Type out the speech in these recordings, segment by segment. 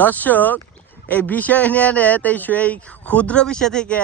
দর্শক এই বিষয় নিয়ে এই ক্ষুদ্র বিষয় থেকে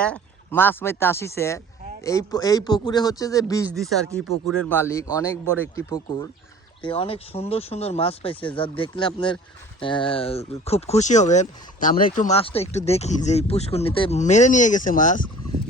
মাছ মারতে আসিছে। এই পুকুরে হচ্ছে যে বিষ দিছে আর কি, পুকুরের মালিক অনেক বড় একটি পুকুর, অনেক সুন্দর সুন্দর মাছ পাইছে, যা দেখলে আপনার খুব খুশি হবেন। তা আমরা একটু মাছটা একটু দেখি যে এই পুষ্করণীতে মেরে নিয়ে গেছে মাছ,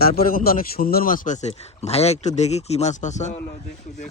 তারপরে কিন্তু অনেক সুন্দর মাছ পাইছে। ভাইয়া একটু দেখি কি মাছ পাইছে।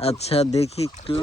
আচ্ছা দেখি, একটু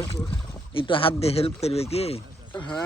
একটু হাত দিয়ে হেল্প করবে কি?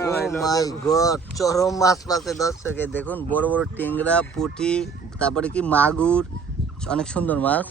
ও মাই গড, চরম মাছ পাচ্ছে দর্শকে দেখুন, বড় বড় টেংরা, পুঁটি, তারপরে কি মাগুর, অনেক সুন্দর মাছ।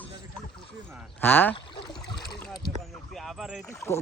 হ্যাঁ,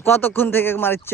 কতক্ষণ থেকে মারিচ্ছ?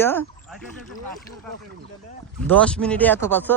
10 মিনিটে এত পাচ্ছ?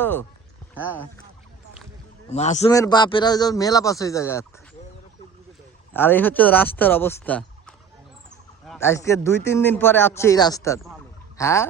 হ্যাঁ, মাসুমের বাপেরা মেলা পাস হয়ে জায়গা। আর এই হচ্ছে রাস্তার অবস্থা, আজকে 2-3 দিন পরে আসছে এই রাস্তার। হ্যাঁ,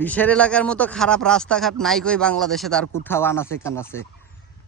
বিশের এলাকার মতো খারাপ রাস্তাঘাট নাই কই বাংলাদেশে, তার কোথাও আনাছে কানাছে।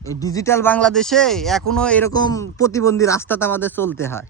এই ডিজিটাল বাংলাদেশে এখনো এরকম প্রতিবন্ধী রাস্তাতে আমাদের চলতে হয়।